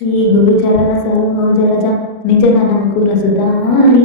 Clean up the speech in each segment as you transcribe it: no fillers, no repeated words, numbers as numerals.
శ్రీ గురు చరణ సరోజరజ నిజ ననముకురసుధారి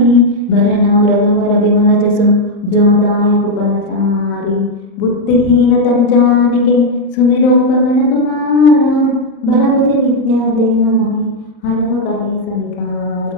భరణౌ రఘువర విమల జసు జోదాయకు బలచారి బుద్ధిహీన తంజానికి సునిరూపవన కుమార బలపతి విద్యా దేహమోహి హలో గణేశ వికార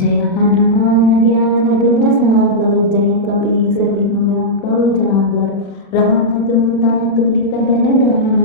जय हनुमान ज्ञान गुण सागर जय कपीस विमुला कवचागर राम दूता तुलित बलधामा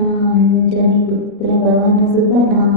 पुत्र पवन सुत नाम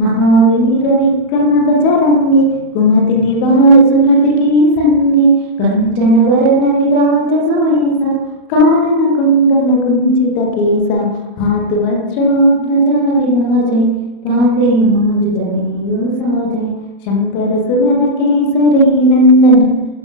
महावीर विक्रम बजरंगी कुमति निवार सुमति की संगी कंचन वरण विराज सुवेसा कानन कुंडल कुंचित केसा हाथ वज्र ध्वजा विराजे कांधे मूंज जनेऊ साजे शंकर सुवन केसरी नंदन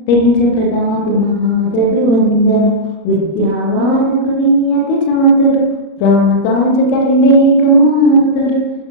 तेज प्रताप महाजगवंदन विद्यावान गुणियति चातुर राम काज करिबे कुमार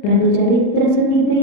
प्रभु चरित्र सुनिबे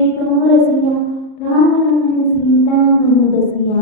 रसिया राम लखन सीता मन बसिया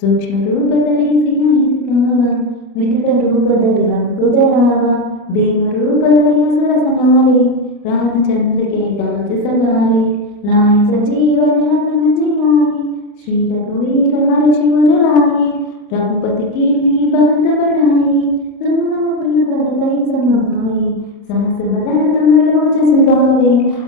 सूक्ष्म रूप धरि सिया हितकावा विकट रूप धरि लंक जरावा भीम रूप धरि असुर संहारे रामचंद्र के काज सवारे लाए सजीवन लखन जियाए श्री रघुवीर हर्ष उर लाए रघुपति की भी बात बढ़ाई तुम मम प्रिय भरतहि सम भाई सहस बदन तुम रोजस गावे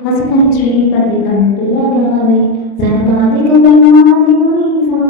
हस कहि श्रीपति कंठ लगावे सनकादिक ब्रह्मादि मुनीसा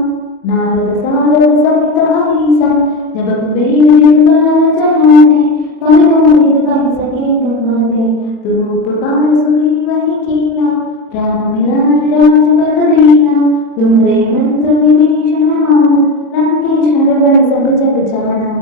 नारद सारद सहित अहिसा जब कुबेर दिखपाल जहाते कवि कोविद कहि सके कहाते तुम उपकार सुग्रीवहि कीना राम मिलाए राजपद दीना तुमरे मंत्र विभीषण माना लंकेश्वर वर सब जग जाना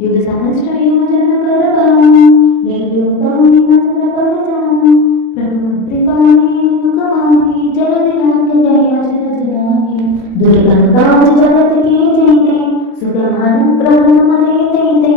युग सहस्र योजन पर भाना निर्योताहि असुर बल जाना ब्रह्मद्रिका मुख माहि जलधि नाथ गया शरद लागे दुर्गम काज जगत के जेते सुगम अनुग्रह तुम्हारे देते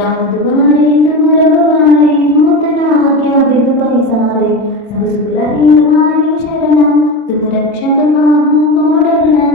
राम तुम्हारे तुम रघुवारे होत न आज्ञा बिनु पैसारे सब सुख लहे तुम्हारी शरणा तुम रक्षक काहू को डरना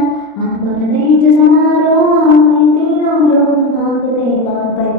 आपन तेज समारो आपै तीनों लोक कांपते कांपै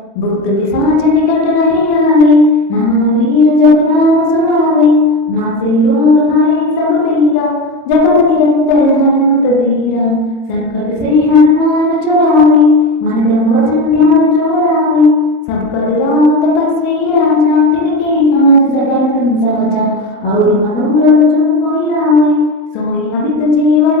भूत पिशाच निकट नहीं आवे महावीर जब नाम सुनावे नासे रोग हरे सब पीरा जपत निरंतर हनुमत वीरा संकट से हनुमान छुड़ावे मन क्रम वचन ध्यान जो लावे सब पर राम तपस्वी राजा तिनके काज सकल तुम साजा और मनोरथ जो कोई लावे सोई अमित जीवन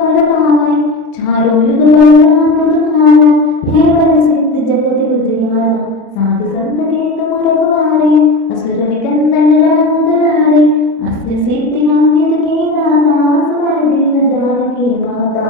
फल पावे चारों युग राम तुम्हारा हे बल सिद्ध जगत उजियारा साधु संत के तुम रखवारे असुर निकंदन राम दुलारे अष्ट सिद्धि मान्यत के दाता असवर दीन जानकी माता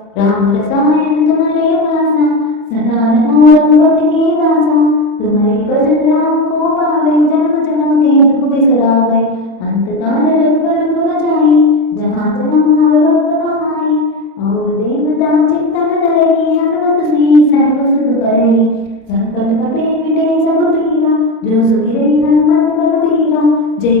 राम रसायन तुम्हारे पासा सदा रहो रघुपति के दासा तुम्हारे भजन राम को पावे जन्म जन्म के दुख बिसरावे अंत काल रघुबर पुर जाई जहाँ जन्म हर भक्त बहाई और देवता चित्तन धरई हनुमत से सर्व सुख करई संकट कटे मिटे सब पीरा जो सुमिरै हनुमत बलबीरा जय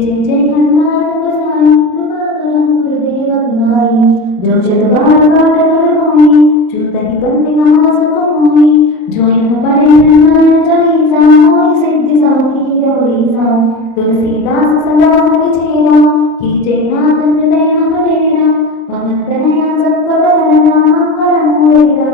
जय जय हनुमान गोसाई कृपा करहु गुरुदेव गुनाई जो शत बार बार कर होई चूतहि बंदी महासुख होई जो यह पढ़े हनुमान चालीसा होई सिद्धि साखी गौरीसा तुलसीदास सदा हरिचेरा कीजे नाथ हृदय महडेरा पवन तनया सकल हरना मंगल मूलेरा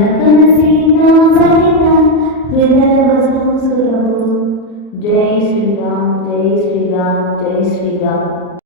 लखन सीता सहित हृदय बसहु सुरभु जय श्री राम जय श्री राम जय श्री राम।